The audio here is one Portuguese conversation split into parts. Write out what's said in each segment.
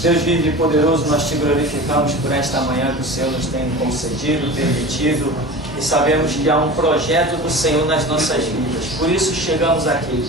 Deus vive e poderoso, nós te glorificamos por esta manhã que o Senhor nos tem concedido, permitido, e sabemos que há um projeto do Senhor nas nossas vidas. Por isso chegamos aqui.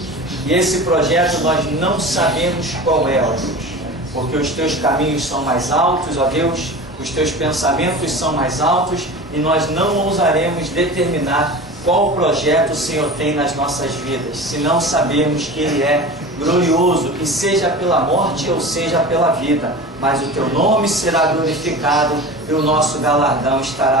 E esse projeto nós não sabemos qual é, ó Deus, porque os teus caminhos são mais altos, ó Deus, os teus pensamentos são mais altos, e nós não ousaremos determinar qual projeto o Senhor tem nas nossas vidas, se não sabemos que Ele é glorioso, que seja pela morte ou seja pela vida, mas o teu nome será glorificado e o nosso galardão estará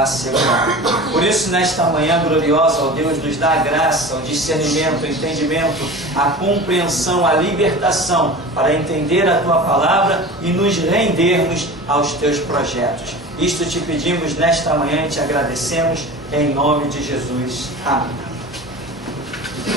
assegurado. Por isso, nesta manhã gloriosa, ó Deus, nos dá a graça, o discernimento, o entendimento, a compreensão, a libertação para entender a tua palavra e nos rendermos aos teus projetos. Isto te pedimos nesta manhã e te agradecemos em nome de Jesus. Amém.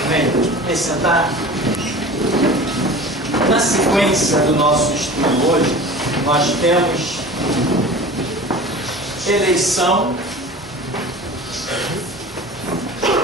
Amém. Vamos sentar. Na sequência do nosso estudo hoje, nós temos eleição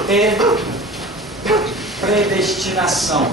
e predestinação.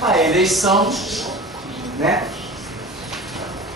A eleição, né?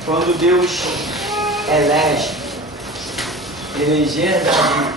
Quando Deus elege, eleger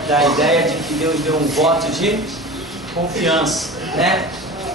da ideia de que Deus deu um voto de confiança, né?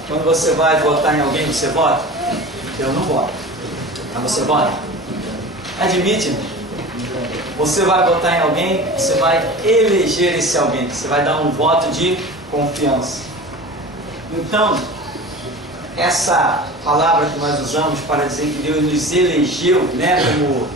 Quando você vai votar em alguém, você vota? Eu não voto. Mas você vota? Admite-me. Você vai votar em alguém, você vai eleger esse alguém. Você vai dar um voto de confiança. Então, essa palavra que nós usamos para dizer que Deus nos elegeu, né? Como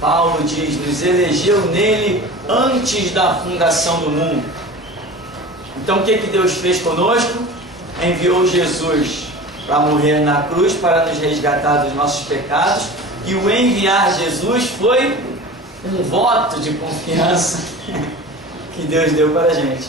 Paulo diz, nos elegeu nele antes da fundação do mundo. Então o que Deus fez conosco? Enviou Jesus para morrer na cruz, para nos resgatar dos nossos pecados, e o enviar Jesus foi um voto de confiança que Deus deu para a gente.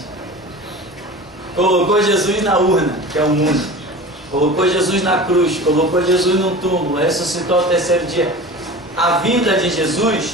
Colocou Jesus na urna, que é o mundo, colocou Jesus na cruz, colocou Jesus no túmulo, ressuscitou ao terceiro dia. A vinda de Jesus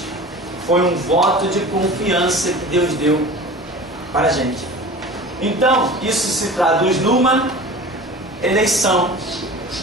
foi um voto de confiança que Deus deu para a gente. Então, isso se traduz numa eleição.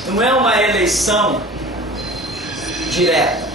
Não é uma eleição direta.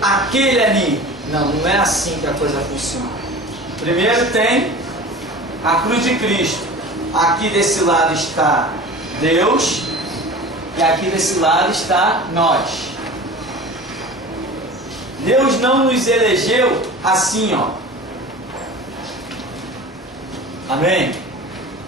Aquele ali. Não, não é assim que a coisa funciona. Primeiro tem a cruz de Cristo. Aqui desse lado está Deus e aqui desse lado está nós. Deus não nos elegeu assim, ó. Amém?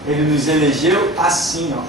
Ele nos elegeu assim, ó.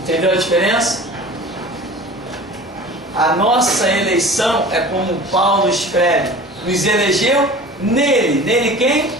Entendeu a diferença? A nossa eleição é como Paulo escreve. Nos elegeu nele. Nele quem?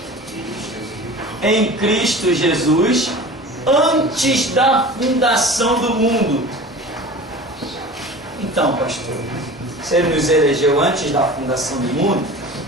Em Cristo Jesus, antes da fundação do mundo. Então, pastor, se Ele nos elegeu antes da fundação do mundo,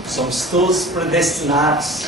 somos todos predestinados.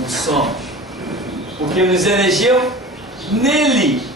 Não somos. Porque nos elegeu nele.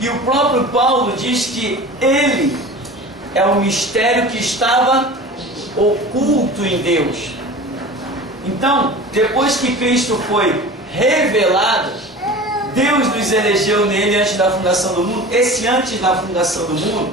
E o próprio Paulo diz que Ele é o mistério que estava oculto em Deus. Então, depois que Cristo foi revelado, Deus nos elegeu nele antes da fundação do mundo. Esse antes da fundação do mundo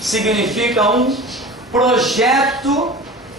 significa um projeto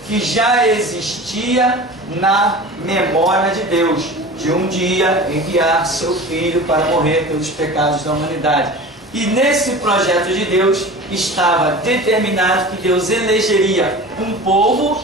que já existia na memória de Deus, de um dia enviar seu Filho para morrer pelos pecados da humanidade. E nesse projeto de Deus estava determinado que Deus elegeria um povo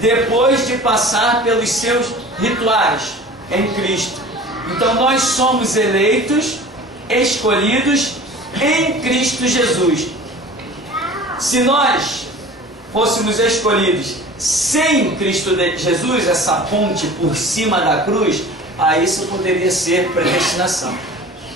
depois de passar pelos seus rituais em Cristo. Então nós somos eleitos, escolhidos em Cristo Jesus. Se nós fôssemos escolhidos sem Cristo Jesus, essa ponte por cima da cruz, aí isso poderia ser predestinação.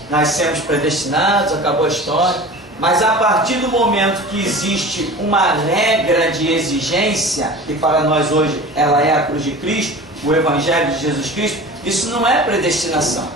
Nascemos predestinados, acabou a história. Mas a partir do momento que existe uma regra de exigência, que para nós hoje ela é a cruz de Cristo, o Evangelho de Jesus Cristo, isso não é predestinação.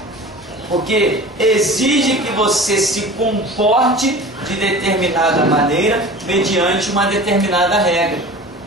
Porque exige que você se comporte de determinada maneira, mediante uma determinada regra,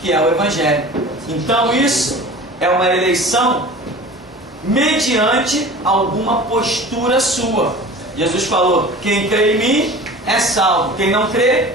que é o Evangelho. Então isso é uma eleição mediante alguma postura sua. Jesus falou: quem crê em mim é salvo, quem não crê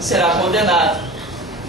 será condenado.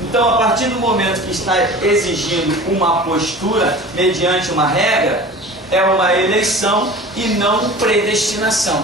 Então, a partir do momento que está exigindo uma postura mediante uma regra, é uma eleição e não predestinação.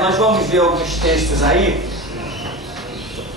Nós vamos ver alguns textos aí.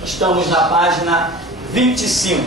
Estamos na página 25,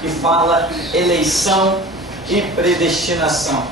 que fala eleição e predestinação.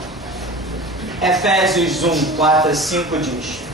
Efésios 1, 4 a 5 diz: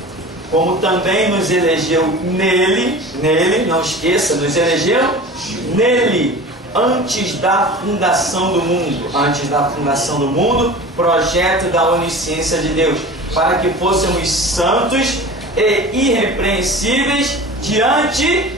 como também nos elegeu nele, não esqueça, nos elegeu nele, antes da fundação do mundo, projeto da onisciência de Deus, para que fôssemos santos e irrepreensíveis diante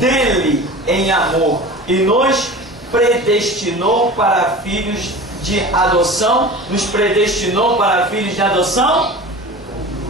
dele em amor, e nos predestinou para filhos de adoção,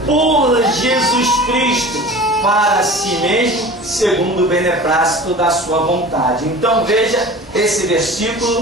por Jesus Cristo, para si mesmo, segundo o beneplácito da sua vontade. Então veja, esse versículo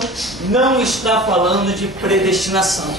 não está falando de predestinação.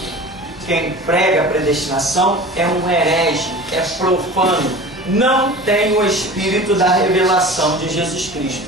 Quem prega a predestinação é um herege, é profano, não tem o espírito da revelação de Jesus Cristo.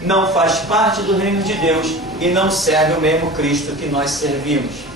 Não faz parte do reino de Deus e não serve o mesmo Cristo que nós servimos.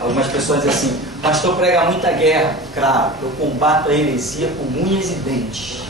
Algumas pessoas dizem assim: pastor prega muita guerra. Claro, eu combato a heresia com unhas e dentes.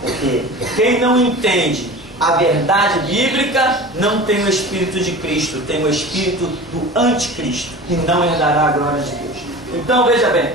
Porque quem não entende a verdade bíblica não tem o Espírito de Cristo, tem o Espírito do anticristo, e não herdará a glória de Deus. Então veja bem,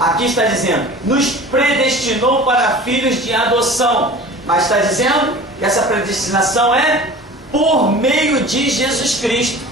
aqui está dizendo: nos predestinou para filhos de adoção, mas está dizendo que essa predestinação é por meio de Jesus Cristo.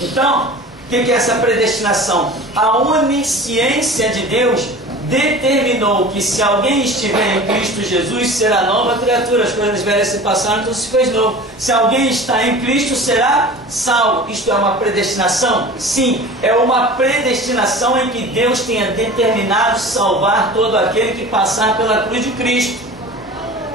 Então, o que é essa predestinação? A onisciência de Deus determinou que se alguém estiver em Cristo Jesus, será nova criatura, as coisas velhas se passaram, então se fez novo. Se alguém está em Cristo, será salvo. Isto é uma predestinação? Sim, é uma predestinação em que Deus tenha determinado salvar todo aquele que passar pela cruz de Cristo.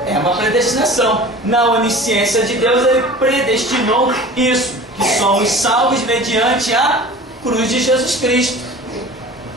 É uma predestinação. Na onisciência de Deus, Ele predestinou isso, que somos salvos mediante a cruz de Jesus Cristo.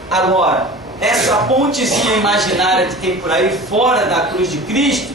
Agora, essa pontezinha imaginária que tem por aí fora da cruz de Cristo,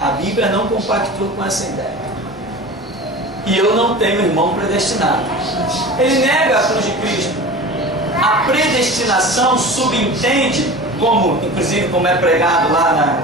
a Bíblia não compactua com essa ideia. E eu não tenho irmão predestinado. Ele nega a cruz de Cristo. A predestinação subentende, inclusive como é pregado lá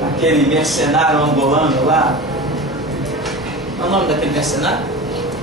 naquele mercenário angolano lá. Qual é o nome daquele mercenário?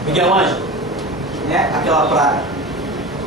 Miguel Ângelo. Aquela praga.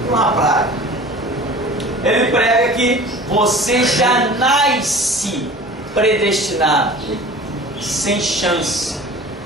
Uma praga. Ele prega que você já nasce predestinado, sem chance.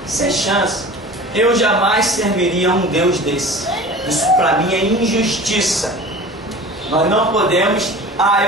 Sem chance. Eu jamais serviria a um Deus desse. Isso para mim é injustiça. Nós não podemos: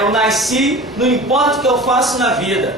eu nasci, não importa o que eu faço na vida.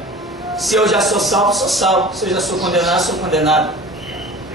Se eu já sou salvo, sou salvo. Se eu já sou condenado, sou condenado.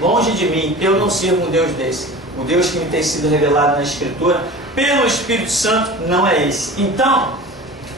Longe de mim, eu não sirvo um Deus desse. O Deus que me tem sido revelado na Escritura pelo Espírito Santo não é esse. Então,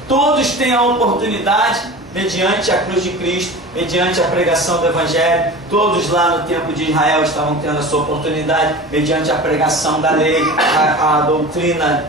todos têm a oportunidade, mediante a cruz de Cristo, mediante a pregação do Evangelho. Todos lá no tempo de Israel estavam tendo a sua oportunidade, mediante a pregação da lei, a doutrina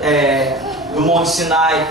do Monte Sinai,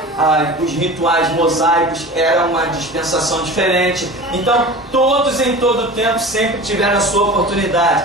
os rituais mosaicos, era uma dispensação diferente. Então, todos em todo o tempo sempre tiveram a sua oportunidade.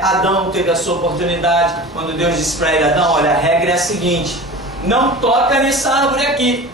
Adão teve a sua oportunidade, quando Deus disse para ele: Adão, olha, a regra é a seguinte, não toca nessa árvore aqui.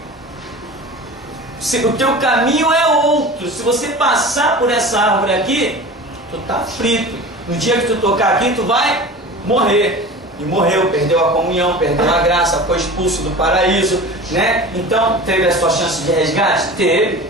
O teu caminho é outro. Se você passar por essa árvore aqui, tu está frito. No dia que tu tocar aqui, tu vai morrer. E morreu, perdeu a comunhão, perdeu a graça, foi expulso do paraíso, né? Então, teve a sua chance de resgate? Teve.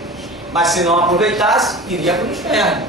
Mas se não aproveitasse, iria para o inferno.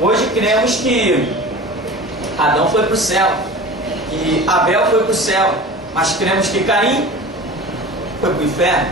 Hoje cremos que Adão foi para o céu, que Abel foi para o céu, mas cremos que Caim foi para o inferno,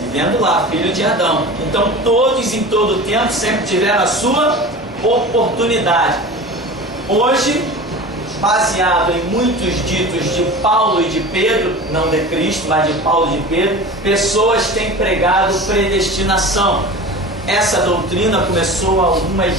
vivendo lá, filho de Adão. Então, todos em todo o tempo sempre tiveram a sua oportunidade. Hoje, baseado em muitos ditos de Paulo e de Pedro, não de Cristo, mas de Paulo e de Pedro, pessoas têm pregado predestinação. Essa doutrina começou há algumas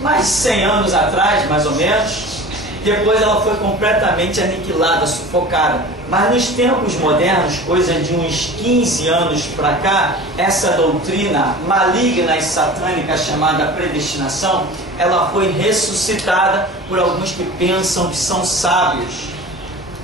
mais de 100 anos atrás, mais ou menos. Depois ela foi completamente aniquilada, sufocada. Mas nos tempos modernos, coisa de uns 15 anos para cá, essa doutrina maligna e satânica chamada predestinação, ela foi ressuscitada por alguns que pensam que são sábios,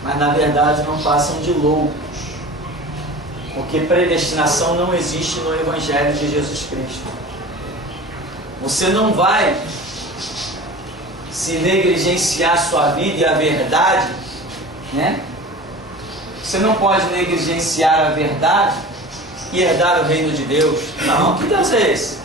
mas na verdade não passam de loucos. Porque predestinação não existe no Evangelho de Jesus Cristo. Você não vai se negligenciar sua vida e a verdade, né? Você não pode negligenciar a verdade e herdar o reino de Deus. Não, que Deus é esse?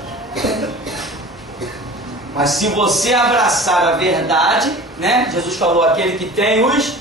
Mas se você abraçar a verdade, né? Jesus falou, aquele que tem os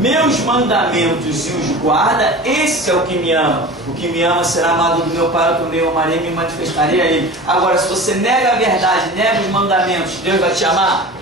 meus mandamentos e os guarda, esse é o que me ama. O que me ama será amado do meu Pai, o que eu amarei e me manifestarei a Ele. Agora, se você nega a verdade, nega os mandamentos, Deus vai te amar?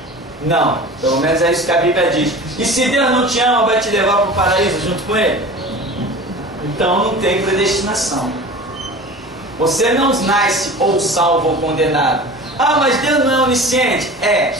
Não, pelo menos é isso que a Bíblia diz. E se Deus não te ama, vai te levar para o paraíso junto com Ele? Então não tem predestinação. Você não nasce ou salvo ou condenado. Ah, mas Deus não é onisciente? É.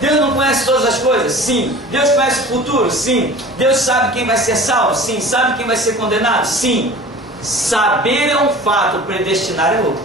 Deus não conhece todas as coisas? Sim. Deus conhece o futuro? Sim. Deus sabe quem vai ser salvo? Sim. Sabe quem vai ser condenado? Sim. Saber é um fato, predestinar é outro.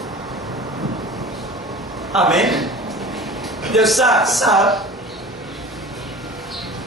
Amém? Deus sabe? Sabe.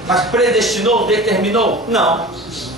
Mas predestinou, determinou? Não.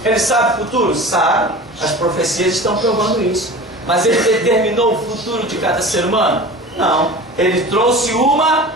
Ele sabe o futuro? Sabe. As profecias estão provando isso. Mas ele determinou o futuro de cada ser humano? Não. Ele trouxe uma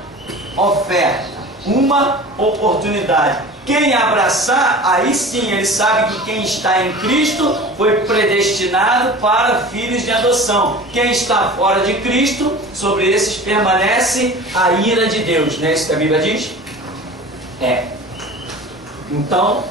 oferta, uma oportunidade. Quem abraçar, aí sim ele sabe que quem está em Cristo foi predestinado para filhos de adoção. Quem está fora de Cristo, sobre esses permanece a ira de Deus. Não é isso que a Bíblia diz? É. Então,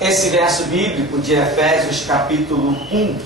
esse verso bíblico de Efésios capítulo 1,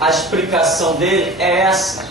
a explicação dele é essa.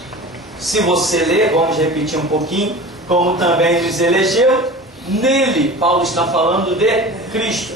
Se você ler, vamos repetir um pouquinho, como também nos elegeu, nele, Paulo está falando de Cristo.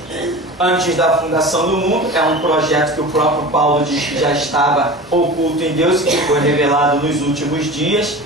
Antes da fundação do mundo, é um projeto que o próprio Paulo diz que já estava oculto em Deus e que foi revelado nos últimos dias,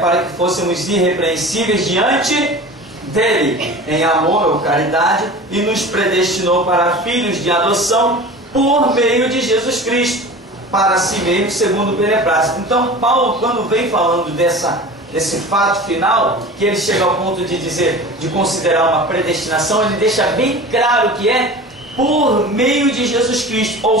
para que fôssemos irrepreensíveis diante dele, em amor ou caridade, e nos predestinou para filhos de adoção por meio de Jesus Cristo, para si mesmo, segundo o beneplácito. Então, Paulo, quando vem falando desse fato final, que ele chega ao ponto de dizer, de considerar uma predestinação, ele deixa bem claro que é por meio de Jesus Cristo. Ou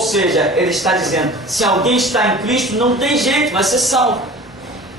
seja, ele está dizendo, se alguém está em Cristo, não tem jeito, vai ser salvo.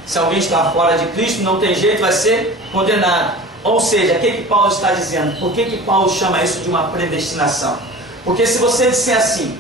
Se alguém está fora de Cristo, não tem jeito, vai ser condenado. Ou seja, o que Paulo está dizendo? Por que Paulo chama isso de uma predestinação? Porque se você disser assim,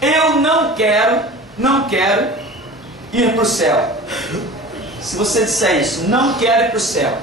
eu não quero ir para o céu. Se você disser isso, não quero ir para o céu,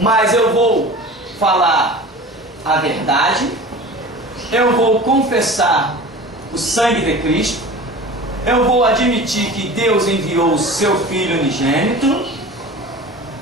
mas eu vou falar a verdade, eu vou confessar o sangue de Cristo, eu vou admitir que Deus enviou o seu Filho unigênito,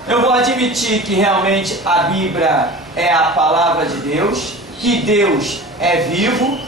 eu vou admitir que realmente a Bíblia é a palavra de Deus, que Deus é vivo,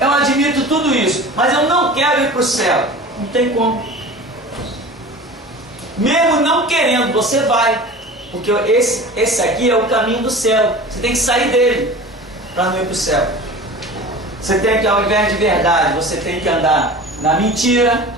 eu admito tudo isso, mas eu não quero ir para o céu. Não tem como. Mesmo não querendo, você vai. Porque esse aqui é o caminho do céu. Você tem que sair dele para não ir para o céu. Você tem que, ao invés de verdade, você tem que andar na mentira,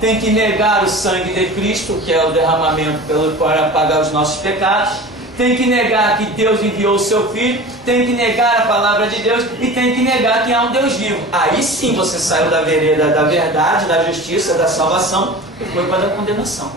tem que negar o sangue de Cristo, que é o derramamento para pagar os nossos pecados, tem que negar que Deus enviou o seu Filho, tem que negar a palavra de Deus e tem que negar que há um Deus vivo. Aí sim você saiu da vereda da verdade, da justiça, da salvação e foi para a condenação.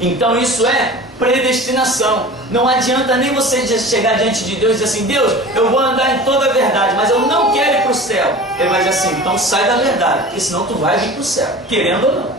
Então isso é predestinação. Não adianta nem você chegar diante de Deus e dizer assim, Deus, eu vou andar em toda a verdade, mas eu não quero ir para o céu. Ele vai dizer assim, então sai da verdade, porque senão tu vai vir para o céu, querendo ou não.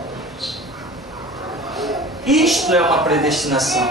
Isto é uma predestinação.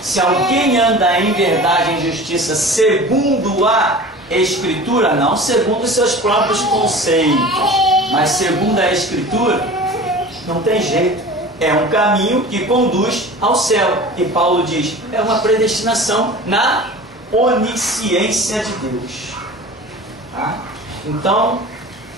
Se alguém anda em verdade e em justiça segundo a Escritura, não segundo os seus próprios conceitos, mas segundo a Escritura, não tem jeito. É um caminho que conduz ao céu. E Paulo diz, é uma predestinação na onisciência de Deus. Tá? Então,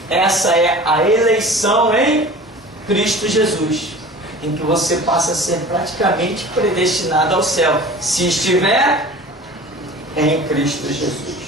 essa é a eleição em Cristo Jesus. em que você passa a ser praticamente predestinado ao céu, se estiver em Cristo Jesus.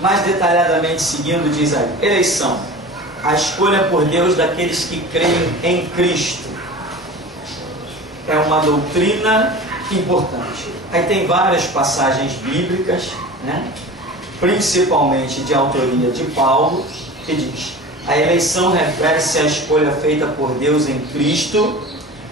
Mais detalhadamente seguindo, diz aí: eleição, a escolha por Deus daqueles que creem em Cristo. É uma doutrina importante. Aí tem várias passagens bíblicas, né? Principalmente de autoria de Paulo, que diz: a eleição refere-se à escolha feita por Deus em Cristo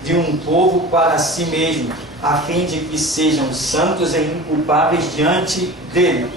de um povo para si mesmo, a fim de que sejam santos e inculpáveis diante dele.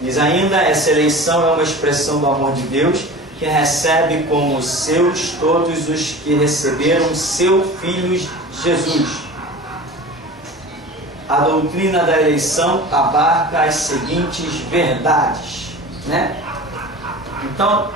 Diz ainda: essa eleição é uma expressão do amor de Deus, que recebe como seus todos os que receberam seu Filho Jesus. A doutrina da eleição abarca as seguintes verdades, né? Então,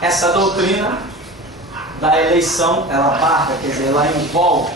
essa doutrina da eleição, ela abarca, quer dizer, ela envolve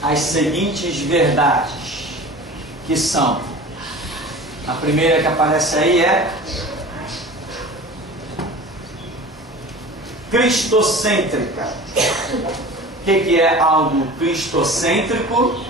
as seguintes verdades, que são: a primeira que aparece aí é cristocêntrica. O que é algo cristocêntrico?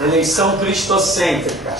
Eleição cristocêntrica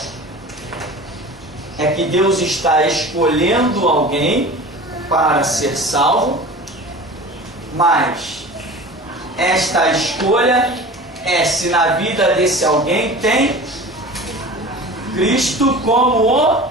é que Deus está escolhendo alguém para ser salvo, mas esta escolha é se na vida desse alguém tem Cristo como o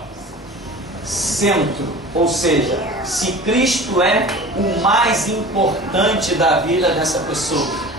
centro, ou seja, se Cristo é o mais importante da vida dessa pessoa.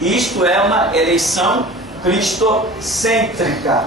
Isto é uma eleição cristocêntrica,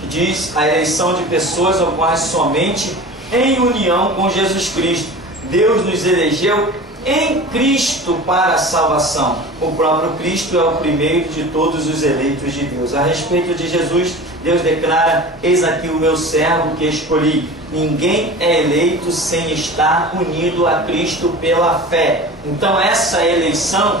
que diz: a eleição de pessoas ocorre somente em união com Jesus Cristo. Deus nos elegeu em Cristo para a salvação. O próprio Cristo é o primeiro de todos os eleitos de Deus. A respeito de Jesus, Deus declara: eis aqui o meu servo que escolhi. Ninguém é eleito sem estar unido a Cristo pela fé. Então essa eleição,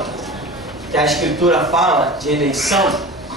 que a Escritura fala de eleição,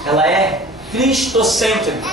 ela é cristocêntrica.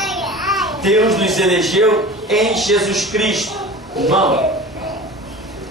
Deus nos elegeu em Jesus Cristo. Irmão,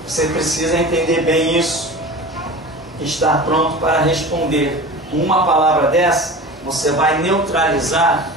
você precisa entender bem isso, estar pronto para responder. Com uma palavra dessa, você vai neutralizar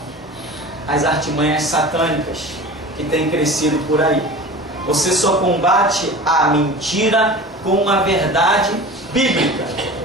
as artimanhas satânicas que têm crescido por aí. Você só combate a mentira com a verdade bíblica,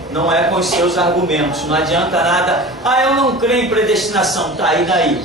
não é com os seus argumentos. Não adianta nada: eu não creio em predestinação. Tá, e daí?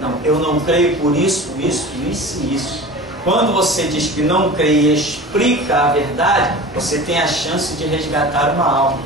Não, eu não creio por isso, isso, isso e isso. Quando você diz que não crê e explica a verdade, você tem a chance de resgatar uma alma.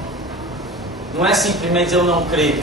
Não é simplesmente eu não creio.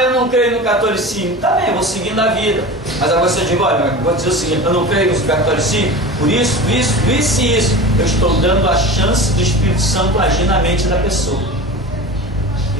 Eu não creio no catolicismo. Tá bem, eu vou seguindo a vida. Mas agora você diz: olha, vou dizer o seguinte, eu não creio no catolicismo, por isso, isso, isso e isso. Eu estou dando a chance do Espírito Santo agir na mente da pessoa.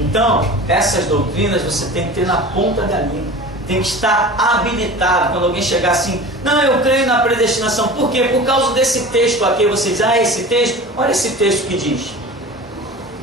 Então, essas doutrinas você tem que ter na ponta da língua. Tem que estar habilitado. Quando alguém chegar assim: não, eu creio na predestinação. Por quê? Por causa desse texto aqui. Você diz: esse texto, olha esse texto que diz.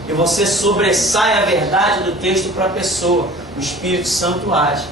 E você sobressai a verdade do texto para a pessoa. O Espírito Santo age.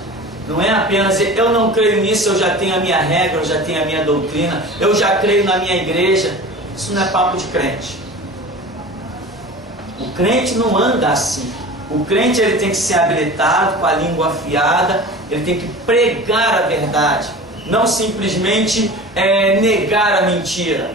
Não é apenas dizer: eu não creio nisso, eu já tenho a minha regra, eu já tenho a minha doutrina, eu já creio na minha igreja. Isso não é papo de crente. O crente não anda assim. O crente, ele tem que ser habilitado, com a língua afiada, ele tem que pregar a verdade, não simplesmente negar a mentira.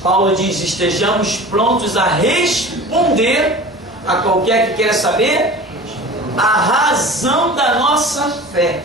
Paulo diz: estejamos prontos a responder a qualquer que queira saber a razão da nossa fé.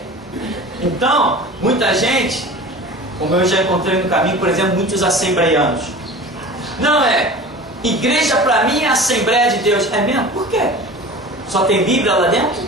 Então, muita gente, como eu já encontrei no caminho, por exemplo, muitos assembleianos: não, igreja para mim é a Assembleia de Deus. É mesmo? Por quê? Só tem Bíblia lá dentro?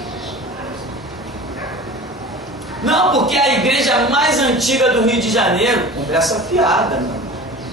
Não, porque é a igreja mais antiga do Rio de Janeiro. Conversa fiada, mano.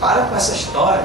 Para com essa história.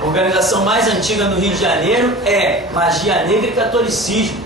A organização mais antiga no Rio de Janeiro é Magia Negra e Catolicismo.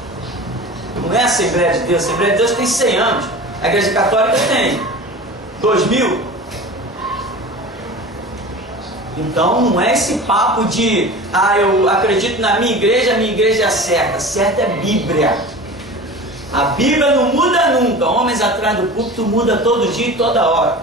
Não é a Assembleia de Deus. A Assembleia de Deus tem 100 anos. A Igreja Católica tem 2000. Então não é esse papo de eu acredito na minha igreja é a certa. Certa é Bíblia. A Bíblia não muda nunca. Homens atrás do púlpito muda todo dia e toda hora.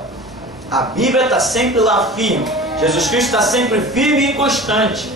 A Bíblia está sempre lá firme. Jesus Cristo está sempre firme e constante.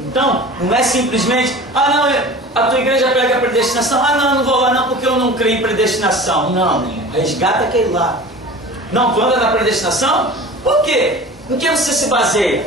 Então, não é simplesmente, ah não, a tua igreja prega a predestinação, ah não vou lá não porque eu não creio em predestinação. Não, resgata aquele lá. Não, tu anda na predestinação? Por quê? Em que você se baseia?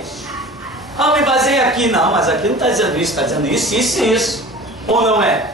Ah, eu me baseio aqui. Não, mas aqui não está dizendo isso, está dizendo isso, isso e isso. Ou não é?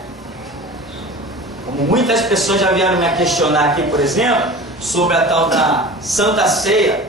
Como muitas pessoas já vieram me questionar aqui, por exemplo, sobre a tal da Santa Ceia.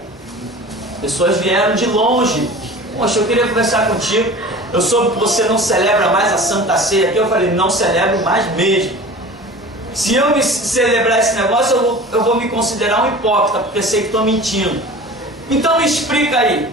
Pessoas vieram de longe. Poxa, eu queria conversar contigo. Eu soube que você não celebra mais a Santa Ceia aqui. Eu falei, não celebro mais mesmo. Se eu me celebrar esse negócio, eu vou me considerar um hipócrita, porque sei que estou mentindo. Então me explica aí.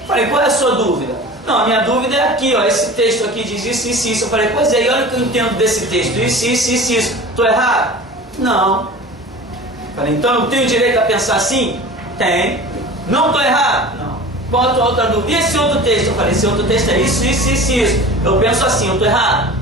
Eu falei, qual é a sua dúvida? Não, a minha dúvida é aqui, ó, esse texto aqui diz isso, isso, isso. Eu falei, pois é, e olha o que eu entendo desse texto, isso, isso, isso, isso. Estou errado? Não. Eu falei, então eu tenho direito a pensar assim? Tem. Não estou errado? Não. Qual a tua outra dúvida? E esse outro texto? Eu falei, esse outro texto é isso, isso, isso, isso. Eu penso assim, eu estou errado?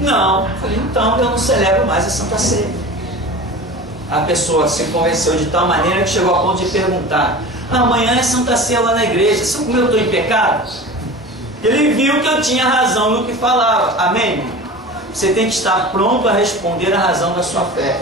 Não. Eu falei, então eu não celebro mais a Santa Ceia. A pessoa se convenceu de tal maneira que chegou ao ponto de perguntar, amanhã é Santa Ceia lá na igreja, sabe como eu estou em pecado? Ele viu que eu tinha razão no que falava. Amém? Você tem que estar pronto a responder a razão da sua fé.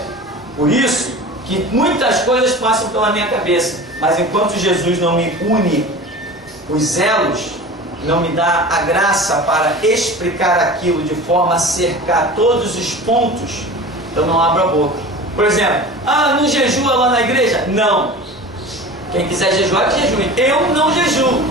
Por isso que muitas coisas passam pela minha cabeça, mas enquanto Jesus não me une os elos, não me dá a graça para explicar aquilo de forma a cercar todos os pontos, eu não abro a boca. Por exemplo, não jejua lá na igreja? Não. Quem quiser jejuar, que jejue. Eu não jejuo.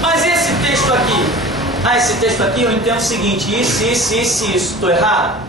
Mas esse texto aqui? Esse texto aqui eu entendo o seguinte, isso, isso, isso, isso. Estou errado?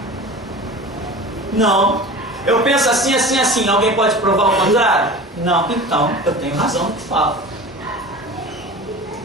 Não. Eu penso assim, assim, assim. Alguém pode provar o contrário? Não. Então, eu tenho razão no que falo.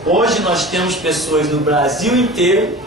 Hoje nós temos pessoas no Brasil inteiro,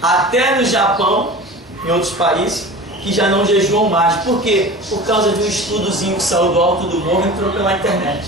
até no Japão, em outros países, que já não jejuam mais. Por quê? Por causa de um estudozinho que saiu do alto do morro e entrou pela internet.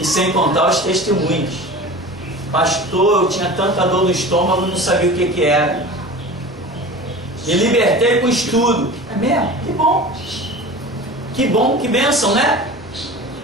E sem contar os testemunhos. Pastor, eu tinha tanta dor no estômago, não sabia o que era. Me libertei com o estudo. É mesmo? Que bom. Que bom, que bênção, né?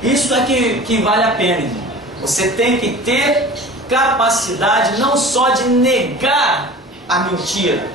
Isso é que vale a pena. Você tem que ter capacidade não só de negar a mentira,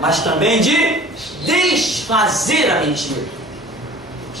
mas também de desfazer a mentira.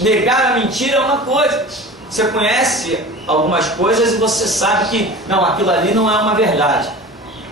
Negar a mentira é uma coisa. Você conhece algumas coisas e você sabe que não, aquilo ali não é uma verdade.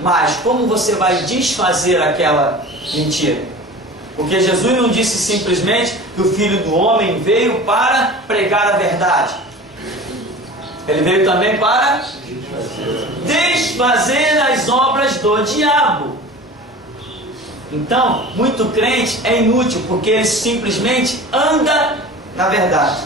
Mas como você vai desfazer aquela mentira? Porque Jesus não disse simplesmente que o Filho do Homem veio para pregar a verdade. Ele veio também para desfazer as obras do diabo. Então, muito crente é inútil, porque ele simplesmente anda na verdade.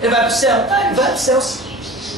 Ele vai para o céu? Tá, ele vai para o céu.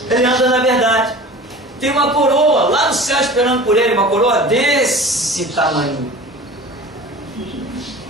Ele anda na verdade. Tem uma coroa lá no céu esperando por ele, uma coroa desse tamanho.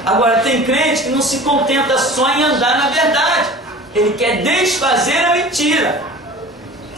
Agora, tem crente que não se contenta só em andar na verdade. Ele quer desfazer a mentira.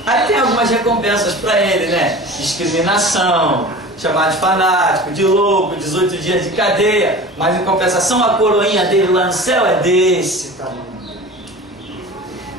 Aí tem algumas recompensas para ele, né? Discriminação, chamar de fanático, de louco, 18 dias de cadeia. Mas em compensação, a coroinha dele lá no céu é desse tamanho.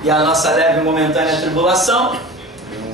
E a nossa leve e momentânea tribulação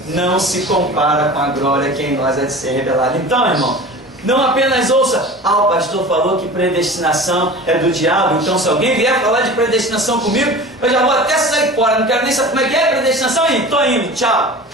não se compara com a glória que em nós é de ser revelada. Então, irmão, não apenas ouça, o pastor falou que predestinação é do diabo, então se alguém vier falar de predestinação comigo, eu já vou até sair fora, não quero nem saber como é que é predestinação, e estou indo, tchau.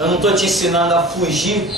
Eu não estou te ensinando a fugir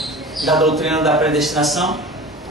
da doutrina da predestinação,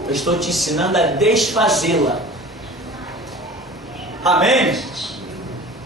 eu estou te ensinando a desfazê-la. Amém?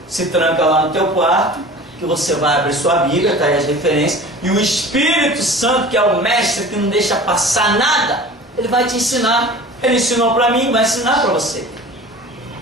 Se tranca lá no teu quarto, que você vai abrir sua Bíblia, tá aí as referências, e o Espírito Santo, que é o mestre que não deixa passar nada, ele vai te ensinar. Ele ensinou para mim, vai ensinar para você.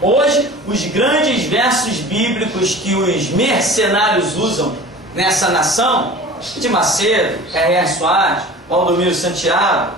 Hoje, os grandes versos bíblicos que os mercenários usam nessa nação, de Macedo, R.R. Soares, Valdomiro Santiago,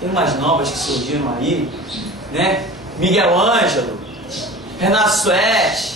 tem umas novas que surgiram aí, né? Miguel Ângelo, Renato Suete.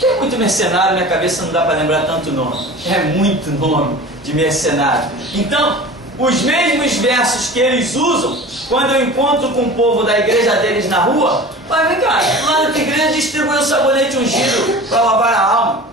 Tem muito mercenário, minha cabeça não dá para lembrar tanto nome. É muito nome de mercenário. Então, os mesmos versos que eles usam, Quando eu encontro com o povo da igreja deles na rua, vai vem cá, lá na igreja distribuiu o sabonete ungido para lavar a alma.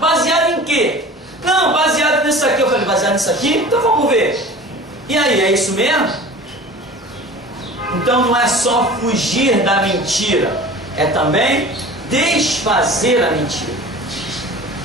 Baseado em quê? Não, baseado nisso aqui. Eu falei, baseado nisso aqui? Então vamos ver. E aí, é isso mesmo? Então não é só fugir da mentira, é também desfazer a mentira.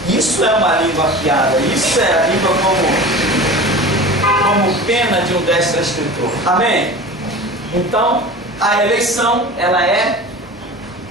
Isso é uma língua afiada, isso é a língua como pena de um destro escritor. Amém? Então, a eleição, ela é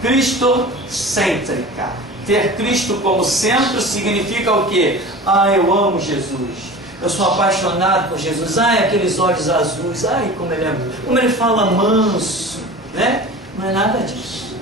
cristocêntrica. Ter Cristo como centro significa o quê? Ah, eu amo Jesus. Eu sou apaixonado por Jesus. Ai, aqueles olhos azuis. Ai, como ele fala manso, né? Não é nada disso.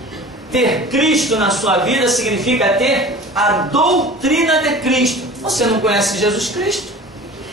Ter Cristo na sua vida significa ter a doutrina de Cristo. Você não conhece Jesus Cristo?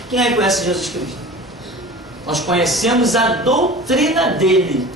Quem aí conhece Jesus Cristo? Nós conhecemos a doutrina dele.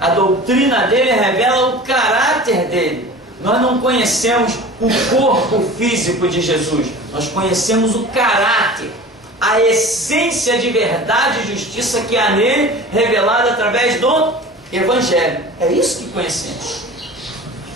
A doutrina dele revela o caráter dele. Nós não conhecemos o corpo físico de Jesus. Nós conhecemos o caráter, a essência de verdade e justiça que há nele, revelada através do Evangelho. É isso que conhecemos.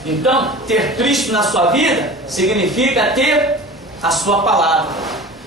Então, ter Cristo na sua vida significa ter a sua palavra.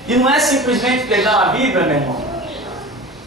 E não é simplesmente pegar uma Bíblia, meu irmão.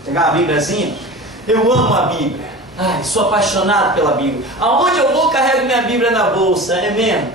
Pegar uma Bíbliazinha. Eu amo a Bíblia. Ai, sou apaixonado pela Bíblia. Aonde eu vou, carrego minha Bíblia na bolsa. É mesmo?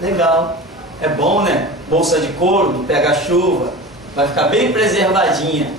Legal. É bom, né? Bolsa de couro, não pega chuva. Vai ficar bem preservadinha.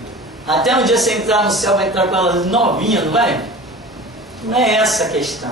Até um dia você entrar no céu, vai entrar com ela novinha, não vai? Não é essa a questão.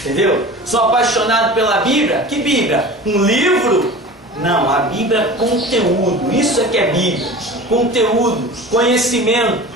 Entendeu? Sou apaixonado pela Bíblia. Que Bíblia? Um livro? Não, a Bíblia é conteúdo. Isso é que é Bíblia. Conteúdo, conhecimento.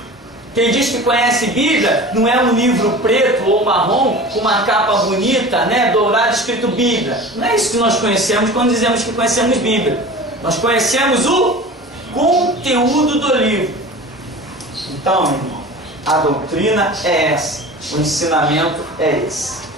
Quem diz que conhece Bíblia não é um livro preto ou marrom com uma capa bonita, né, dourada, escrito Bíblia. Não é isso que nós conhecemos quando dizemos que conhecemos Bíblia. Nós conhecemos o conteúdo do livro. Então, meu irmão, a doutrina é essa. O ensinamento é esse.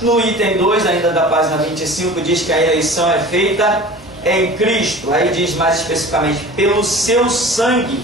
No item 2, ainda da página 25, diz que a eleição é feita em Cristo. Aí diz mais especificamente, pelo seu sangue.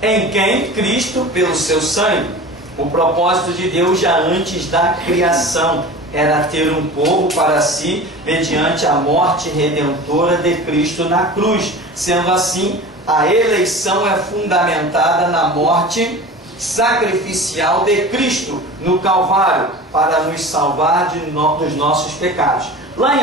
Em quem? Cristo, pelo seu sangue. O propósito de Deus já antes da criação era ter um povo para si, mediante a morte redentora de Cristo na cruz. Sendo assim, a eleição é fundamentada na morte sacrificial de Cristo no Calvário, para nos salvar dos nossos pecados. Lá em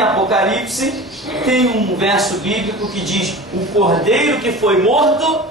Apocalipse tem um verso bíblico que diz: o cordeiro que foi morto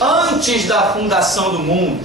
antes da fundação do mundo.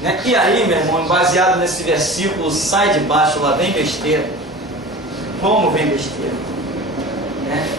Né? E aí, meu irmão, baseado nesse versículo, sai de baixo, lá vem besteira. Como vem besteira?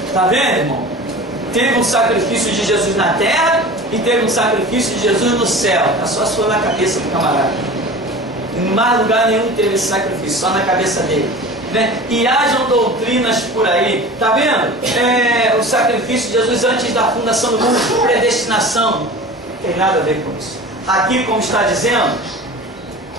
Está vendo, irmão? Teve um sacrifício de Jesus na terra e teve um sacrifício de Jesus no céu. É só se for na cabeça do camarada. Em mais lugar nenhum teve esse sacrifício, só na cabeça dele. Né? E hajam doutrinas por aí. Está vendo? O sacrifício de Jesus antes da fundação do mundo, predestinação. Não tem nada a ver com isso. Aqui, como está dizendo,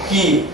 que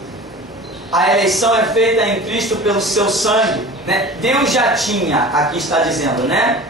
a eleição é feita em Cristo pelo seu sangue. Né? Deus já tinha, aqui está dizendo, né?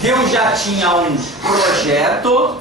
Deus já tinha um projeto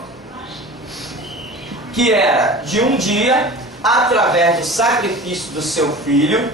que era de um dia, através do sacrifício do seu filho,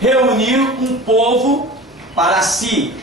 reunir um povo para si,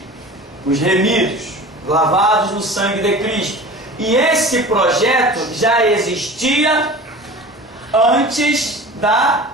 os remidos, lavados no sangue de Cristo. E esse projeto já existia antes da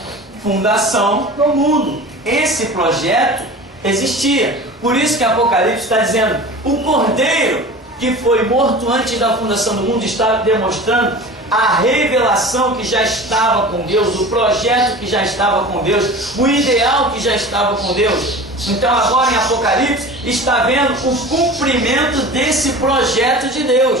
fundação do mundo. Esse projeto existia. Por isso que Apocalipse está dizendo, o cordeiro que foi morto antes da fundação do mundo está demonstrando a revelação que já estava com Deus, o projeto que já estava com Deus, o ideal que já estava com Deus. Então agora em Apocalipse está vendo o cumprimento desse projeto de Deus,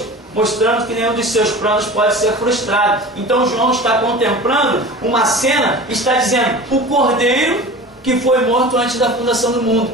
mostrando que nenhum dos seus planos pode ser frustrado. Então João está contemplando uma cena, está dizendo, o cordeiro que foi morto antes da fundação do mundo.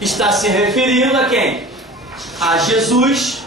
Está se referindo a quem? A Jesus,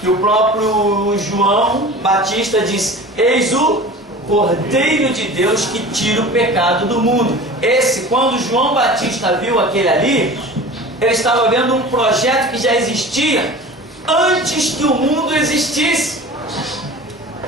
que o próprio João Batista diz, eis o Cordeiro de Deus que tira o pecado do mundo. Esse, quando João Batista viu aquele ali, ele estava vendo um projeto que já existia antes que o mundo existisse.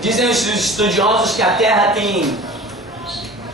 Dizem os estudiosos que a Terra tem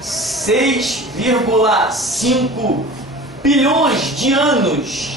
6,5 bilhões de anos.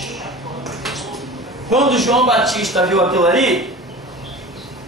Quando João Batista viu aquilo ali,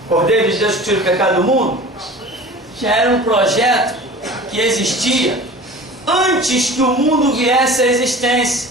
Cordeiro de Deus que tira o pecado do mundo, já era um projeto que existia antes que o mundo viesse à existência.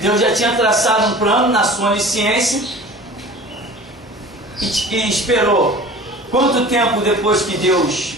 Deus já tinha traçado um plano na sua onisciência e esperou. Quanto tempo depois que Deus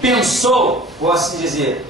pensou, vou assim dizer,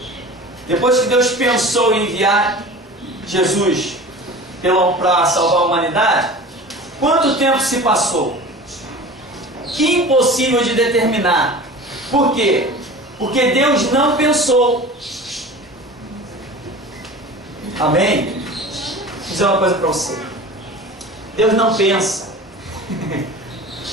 depois que Deus pensou em enviar Jesus para salvar a humanidade, quanto tempo se passou? Impossível de determinar. Por quê? Porque Deus não pensou. Amém? Vou dizer uma coisa para você. Deus não pensa.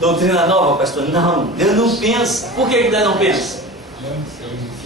Doutrina nova, pastor? Não, Deus não pensa. Por que Deus não pensa?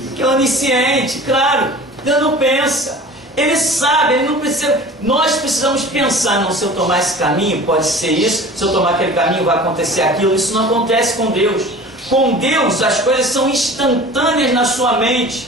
Porque é onisciente, claro. Deus não pensa. Ele sabe, ele não precisa. Nós precisamos pensar, não, se eu tomar esse caminho, pode ser isso, se eu tomar aquele caminho, vai acontecer aquilo. Isso não acontece com Deus. Com Deus, as coisas são instantâneas na sua mente.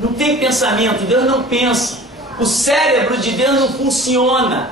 Não tem pensamento, Deus não pensa. O cérebro de Deus não funciona.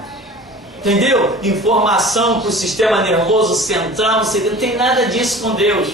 Entendeu? Informação para o sistema nervoso central, não tem nada disso com Deus.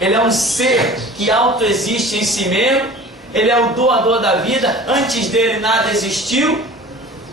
Ele é um ser que autoexiste em si mesmo. Ele é o doador da vida. Antes dele nada existiu.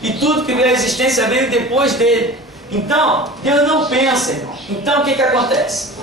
E tudo que veio à existência veio depois dele. Então, Deus não pensa, irmão. Então, o que acontece?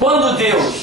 Quando Deus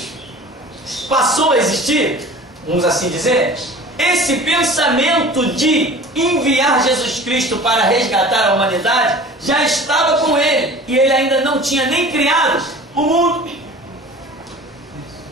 passou a existir, vamos assim dizer, esse pensamento de enviar Jesus Cristo para resgatar a humanidade já estava com ele. E ele ainda não tinha nem criado o mundo.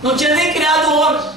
Não tinha nem criado o homem.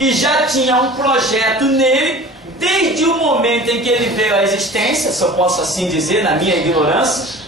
E já tinha um projeto nele, desde o momento em que ele veio à existência, se eu posso assim dizer, na minha ignorância,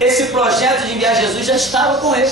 esse projeto de enviar Jesus já estava com ele.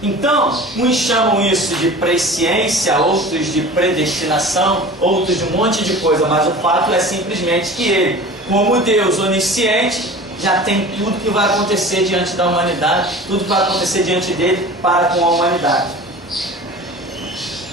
Então, uns chamam isso de presciência, outros de predestinação, outros de um monte de coisa, mas o fato é simplesmente que ele, como Deus onisciente, já tem tudo que vai acontecer diante da humanidade, tudo que vai acontecer diante dele para com a humanidade.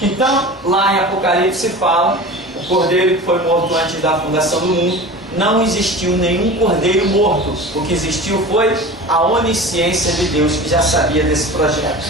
Então, lá em Apocalipse fala, o cordeiro que foi morto antes da fundação do mundo, não existiu nenhum cordeiro morto. O que existiu foi a onisciência de Deus, que já sabia desse projeto.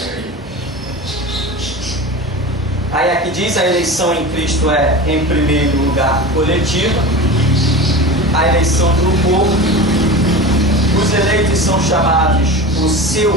Aí aqui diz, a eleição em Cristo é, em primeiro lugar, coletiva. A eleição do povo. Os eleitos são chamados o seu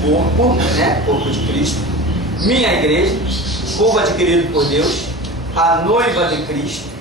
corpo, né? Corpo de Cristo. Minha igreja, povo adquirido por Deus, a noiva de Cristo.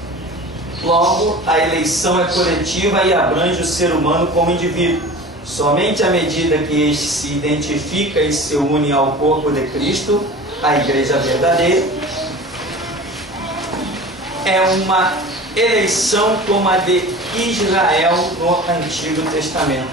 Logo, a eleição é coletiva e abrange o ser humano como indivíduo. Somente à medida que este se identifica e se une ao corpo de Cristo, a igreja verdadeira, é uma eleição como a de Israel no Antigo Testamento.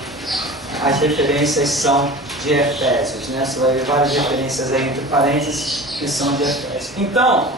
As referências são de Efésios, né? Você vai ver várias referências aí entre parênteses que são de Efésios. Então,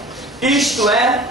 isto é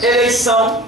eleição.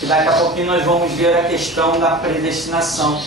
E daqui a pouquinho nós vamos ver a questão da predestinação.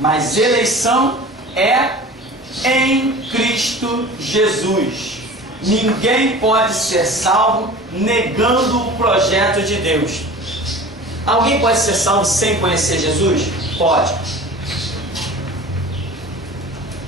Mas eleição é em Cristo Jesus. Ninguém pode ser salvo negando o projeto de Deus. Alguém pode ser salvo sem conhecer Jesus? Pode.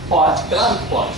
Pode, claro que pode.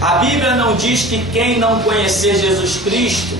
A Bíblia não diz que quem não conhecer Jesus Cristo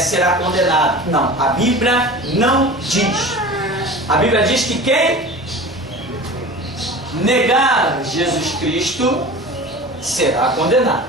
será condenado. Não, a Bíblia não diz. A Bíblia diz que quem negar Jesus Cristo será condenado.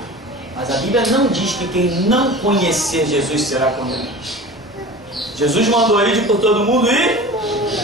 Mas a Bíblia não diz que quem não conhecer Jesus será condenado. Jesus mandou ir por todo mundo e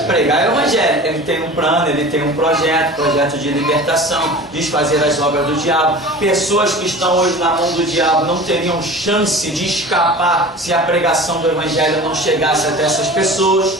pregar o Evangelho. Ele tem um plano, ele tem um projeto de libertação, desfazer as obras do diabo. Pessoas que estão hoje na mão do diabo não teriam chance de escapar se a pregação do Evangelho não chegasse até essas pessoas.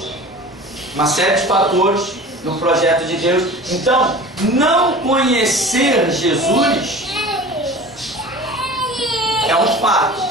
Uma série de fatores no projeto de Deus. Então, não conhecer Jesus é um fato.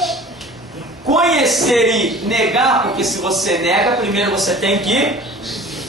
conhecer e negar, porque se você nega, primeiro você tem que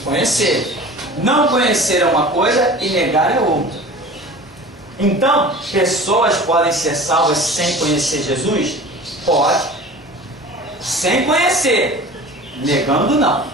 conhecer. Não conhecer é uma coisa e negar é outra. Então, pessoas podem ser salvas sem conhecer Jesus? Pode. Sem conhecer. Negando, não.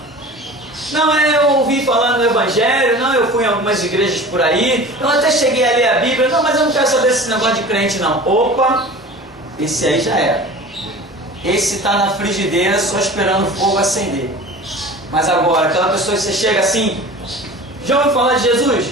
Não, eu ouvi falar no Evangelho, não, eu fui em algumas igrejas por aí, eu até cheguei a ler a Bíblia, não, mas eu não quero saber desse negócio de crente, não. Opa, esse aí já era. Esse está na frigideira só esperando o fogo acender. Mas agora, aquela pessoa que você chega assim, já ouviu falar de Jesus?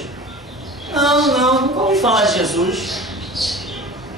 Não, nunca ouvi falar de Jesus.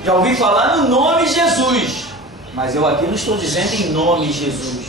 Já ouvi falar no nome Jesus. Mas eu aqui não estou dizendo em nome Jesus.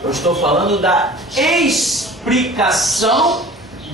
Eu estou falando da explicação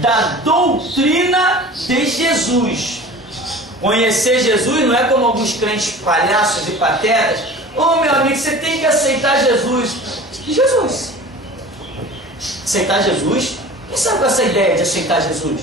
da doutrina de Jesus. Conhecer Jesus não é como alguns crentes palhaços e patetas. Ô meu amigo, você tem que aceitar Jesus. Jesus. Aceitar Jesus? Quem sabe com essa ideia de aceitar Jesus?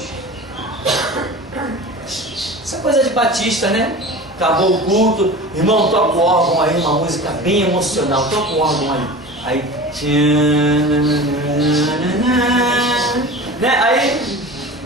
Isso é coisa de batista, né? Acabou o culto, irmão, toca o órgão aí, uma música bem emocional, toca o órgão aí. Né? Aí,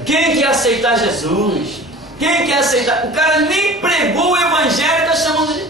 quem quer aceitar Jesus? Quem quer aceitar? O cara nem pregou o Evangelho, está chamando de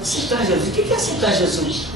aceitar Jesus. O que é aceitar Jesus?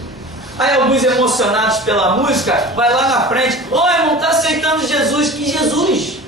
Aí alguns emocionados pela música, vai lá na frente, ô irmão, está aceitando Jesus? Que Jesus?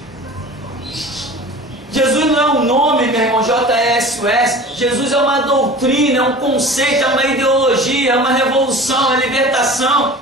Jesus não é um nome, meu irmão, JSUS. Jesus é uma doutrina, é um conceito, é uma ideologia, é uma revolução, é libertação.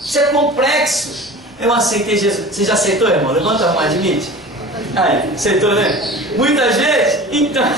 Isso é complexo. Eu aceitei Jesus. Você já aceitou, irmão? Levanta a mão, admite. Aí, aceitou, né? Muitas vezes? Então.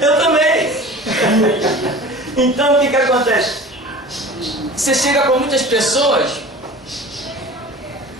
Eu também. Então, o que acontece? Você chega com muitas pessoas.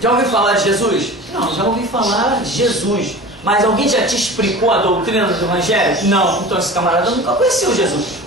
Já ouviu falar de Jesus? Não, já ouvi falar de Jesus. Mas alguém já te explicou a doutrina do Evangelho? Não, então esse camarada nunca conheceu Jesus.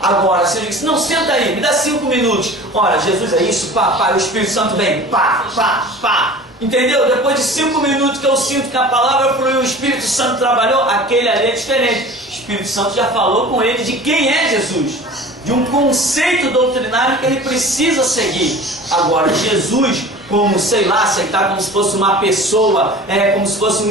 Agora, se eu digo assim, não, senta aí, me dá 5 minutos. Ora, Jesus é isso, pá, o Espírito Santo vem, pá. Entendeu? Depois de 5 minutos que eu sinto que a palavra fluiu, o Espírito Santo trabalhou, aquele ali é diferente. O Espírito Santo já falou com ele de quem é Jesus. De um conceito doutrinário que ele precisa seguir. Agora, Jesus, como, sei lá, aceitar como se fosse uma pessoa, como se fosse um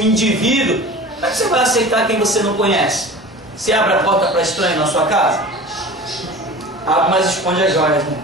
indivíduo, como é que você vai aceitar quem você não conhece? Você abre a porta para estranho na sua casa? Abre, mas esconde as joias, né?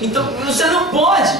Então, você não pode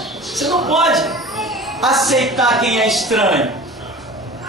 aceitar quem é estranho.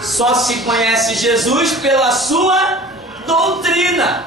Só se conhece Jesus pela sua doutrina.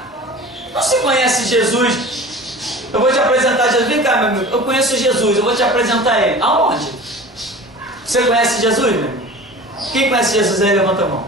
Não se conhece Jesus. Eu vou te apresentar Jesus. Vem cá, meu amigo, eu conheço Jesus, eu vou te apresentar ele. Aonde? Você conhece Jesus, meu amigo? Quem conhece Jesus aí? Levanta a mão.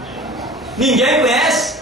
Ninguém conhece?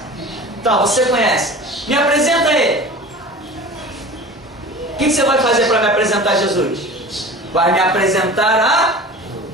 Tá, você conhece. Me apresenta ele. O que você vai fazer para me apresentar Jesus? Vai me apresentar a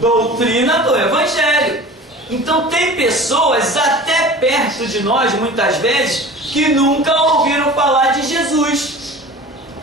doutrina do Evangelho. Então tem pessoas até perto de nós, muitas vezes, que nunca ouviram falar de Jesus.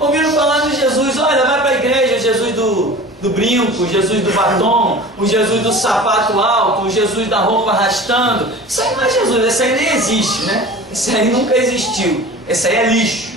Ouviram falar de Jesus, olha, vai para a igreja, o Jesus do brinco, o Jesus do batom, o Jesus do sapato alto, o Jesus da roupa arrastando. Isso aí não é Jesus, esse aí nem existe, né? Esse aí nunca existiu. Esse aí é lixo.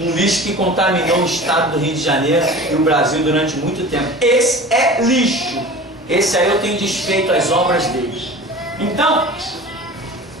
Um lixo que contaminou o estado do Rio de Janeiro e o Brasil durante muito tempo. Esse é lixo. Esse aí eu tenho desfeito as obras dele. Então,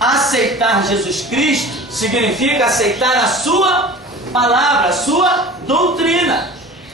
aceitar Jesus Cristo significa aceitar a sua palavra, a sua doutrina.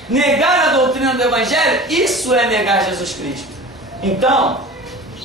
Negar a doutrina do Evangelho, isso é negar Jesus Cristo. Então,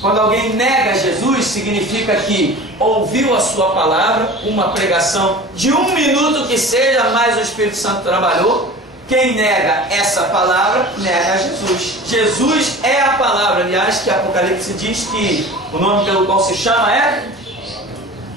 quando alguém nega Jesus, significa que ouviu a sua palavra, uma pregação de 1 minuto que seja, mas o Espírito Santo trabalhou. Quem nega essa palavra, nega Jesus. Jesus é a palavra. Aliás, que Apocalipse diz que o nome pelo qual se chama é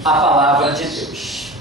a palavra de Deus.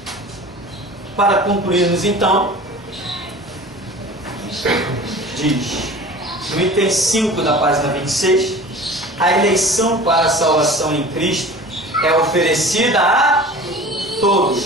Para concluirmos então, diz no item 5 da página 26, a eleição para a salvação em Cristo é oferecida a todos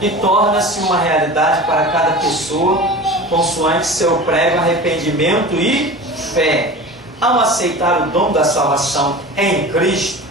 e torna-se uma realidade para cada pessoa, consoante seu prévio arrependimento e fé. Ao aceitar o dom da salvação em Cristo,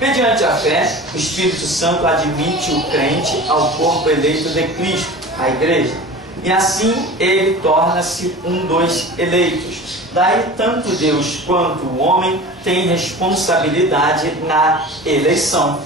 mediante a fé, o Espírito Santo admite o crente ao corpo eleito de Cristo, a igreja. E assim ele torna-se um dos eleitos. Daí tanto Deus quanto o homem têm responsabilidade na eleição.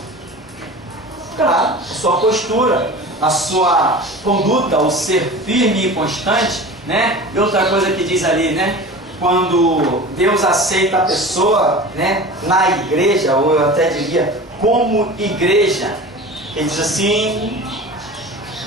Claro, a sua postura, a sua conduta, o ser firme e constante, né? E outra coisa que diz ali, né? Quando Deus aceita a pessoa, né, na igreja, ou eu até diria como igreja, ele diz assim: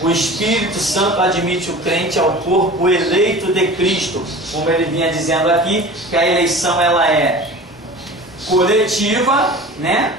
o Espírito Santo admite o crente ao corpo eleito de Cristo. Como ele vinha dizendo aqui, que a eleição ela é coletiva, né?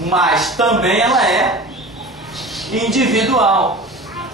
Mas também ela é individual.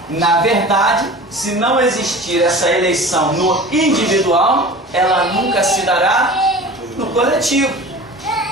Na verdade, se não existir essa eleição no individual, ela nunca se dará no coletivo.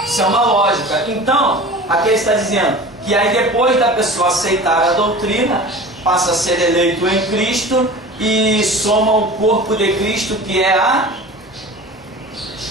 Isso é uma lógica. Então, aqui ele está dizendo que aí depois da pessoa aceitar a doutrina, passa a ser eleito em Cristo e soma o corpo de Cristo, que é a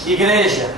igreja.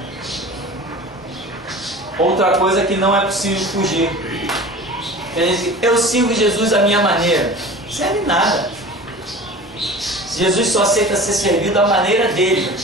Outra coisa que não é possível fugir. Eu sirvo Jesus à minha maneira. Não serve nada. Jesus só aceita ser servido à maneira dele.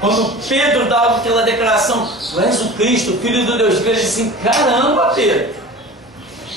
Quando Pedro dava aquela declaração: tu és o Cristo, o Filho do Deus vivo, ele disse assim: caramba, Pedro,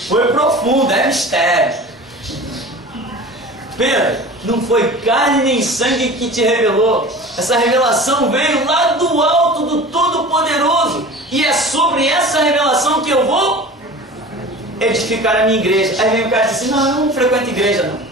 foi profundo, é mistério. Pedro, não foi carne nem sangue que te revelou. Essa revelação veio lá do alto do Todo-Poderoso. E é sobre essa revelação que eu vou edificar a minha igreja. Aí vem o cara e diz assim: não, eu não frequento igreja não.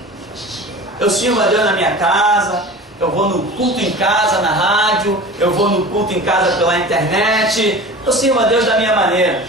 Eu sirvo a Deus na minha casa, eu vou no culto em casa, na rádio, eu vou no culto em casa pela internet, eu sirvo a Deus da minha maneira.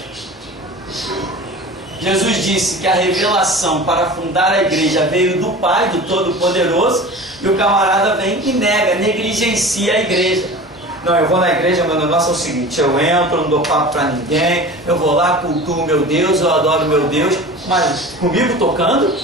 Jesus disse que a revelação para fundar a igreja veio do Pai, do Todo-Poderoso, e o camarada vem e nega, negligencia a igreja. Não, eu vou na igreja, meu negócio é o seguinte: eu entro, não dou papo para ninguém, eu vou lá, cultuo meu Deus, eu adoro meu Deus, mas comigo tocando,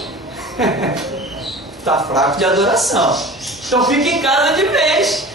está fraco de adoração. Então fica em casa de vez.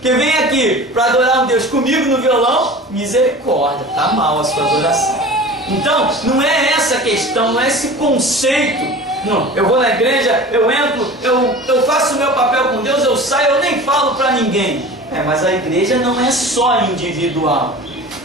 Quem vem aqui para adorar um Deus comigo no violão, misericórdia, está mal a sua adoração. Então, não é essa a questão, não é esse conceito. Não, eu vou na igreja, eu entro, eu faço o meu papel com Deus, eu saio, eu nem falo para ninguém. Mas a igreja não é só individual,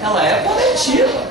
ela é coletiva.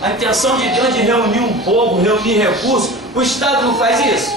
A intenção de Deus de reunir um povo, reunir recursos, o Estado não faz isso.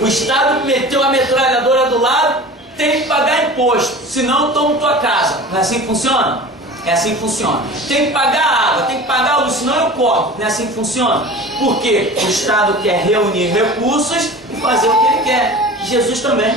O Estado meteu a metralhadora do lado, tem que pagar imposto, senão toma tua casa. Não é assim que funciona? É assim que funciona. Tem que pagar água, tem que pagar luz, senão eu corto. Não é assim que funciona? Porque o Estado quer reunir recursos e fazer o que ele quer. Jesus também.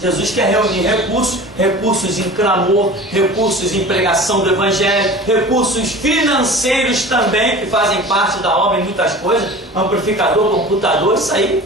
Jesus quer reunir recursos, recursos em clamor, recursos em pregação do Evangelho, recursos financeiros também, que fazem parte da obra em muitas coisas, amplificador, computador, isso aí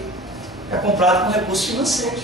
é comprado com recursos financeiros.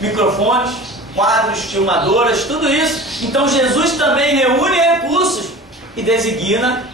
Microfones, quadros, filmadoras, tudo isso. Então Jesus também reúne recursos e designa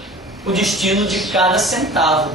o destino de cada centavo.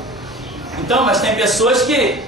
Então, mas tem pessoas que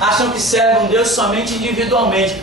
acham que servem a Deus somente individualmente.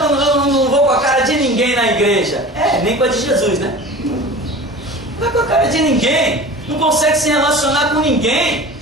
Eu não vou com a cara de ninguém na igreja. Nem com a de Jesus, né? Não vai com a cara de ninguém. Não consegue se relacionar com ninguém.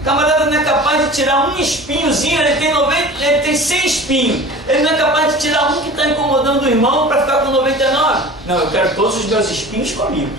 O camarada não é capaz de tirar um espinhozinho, ele tem 100 espinhos. Ele não é capaz de tirar um que está incomodando o irmão para ficar com 99. Não, eu quero todos os meus espinhos comigo.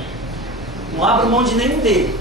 Não abro mão de nenhum dele.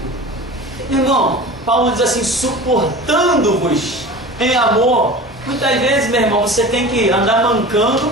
Irmão, Paulo diz assim: suportando-vos em amor. Muitas vezes, meu irmão, você tem que andar mancando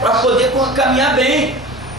para poder caminhar bem.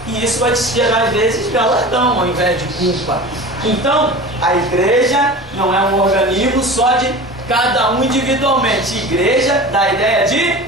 E isso vai te gerar, às vezes, galardão ao invés de culpa. Então, a igreja não é um organismo só de cada um individualmente. Igreja dá a ideia de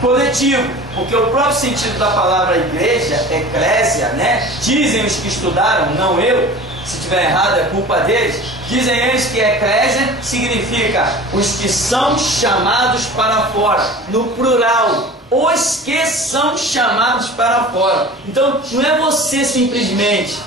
coletivo, porque o próprio sentido da palavra igreja, eclésia, né? Dizem os que estudaram, não eu, se estiver errado é culpa deles. Dizem eles que eclésia significa os que são chamados para fora, no plural, os que são chamados para fora. Então, não é você simplesmente.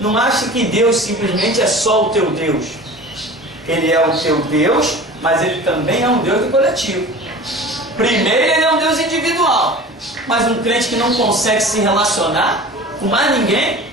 Não ache que Deus simplesmente é só o teu Deus. Ele é o teu Deus, mas ele também é um Deus do coletivo. Primeiro, ele é um Deus individual. Mas um crente que não consegue se relacionar com mais ninguém,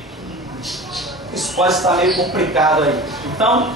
isso pode estar meio complicado aí. Então,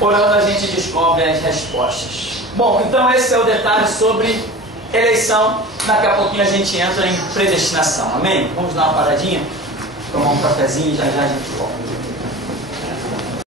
Orando a gente descobre as respostas. Bom, então esse é o detalhe sobre eleição. Daqui a pouquinho a gente entra em predestinação. Amém? Vamos dar uma paradinha, tomar um cafezinho e já já a gente volta.